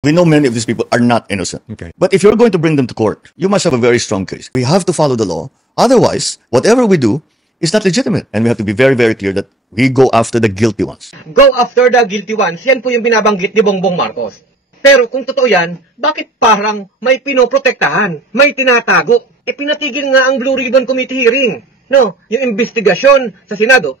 We know many of these people are not innocent. Okay. But if you're going to bring them to court, you must have a very strong case. We have to follow the law. Otherwise, whatever we do is not legitimate. And we have to be very, very clear that we go after the guilty ones. Go after the guilty ones. Yan po yung binabanggit ni Bongbong Marcos. Pero kung totoo yan, bakit parang may pinoprotektahan, may tinatago? Pinatigil nga ang Blue Ribbon Committee hearing. No, yung investigasyon sa Senado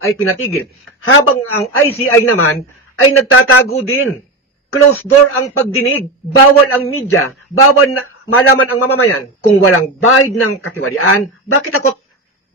ay pinatigil. Habang ang ICI naman ay nagtatago din. Closed door ang pagdinig. Bawal ang media. Bawal na malaman ang mamamayan. Kung walang bahid ng katiwalian, bakit takot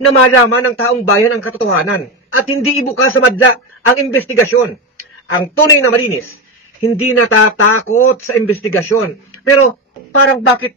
na malaman ng taong bayan ang katotohanan? At hindi ibuka sa madla ang investigasyon. Ang tunay na malinis, hindi natatakot sa investigasyon. Pero parang bakit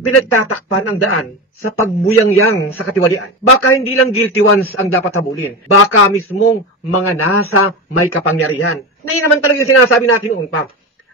pinagtatakpan ang daan sa pagbuyangyang sa katiwalian? Baka hindi lang guilty ones ang dapat habulin. Baka mismong mga nasa may kapangyarihan. Na yun naman talaga yung sinasabi natin noon pa.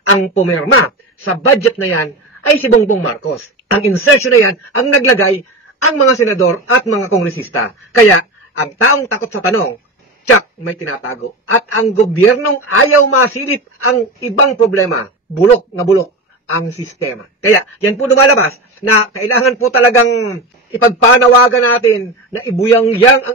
Ang pumirma sa budget na yan ay si Bongbong Marcos. Ang insertion na yan ang naglagay ang mga senador at mga kongresista. Kaya ang taong takot sa tanong, tsak, may tinatago. At ang gobyernong ayaw masilip ang ibang problema. Bulok na bulok ang sistema. Kaya yan po lumalabas na kailangan po talagang ipagpanawagan natin na ibuyangyang ang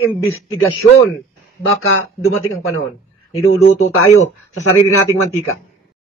investigasyon. Baka dumating ang panahon, niluluto tayo sa sarili nating mantika.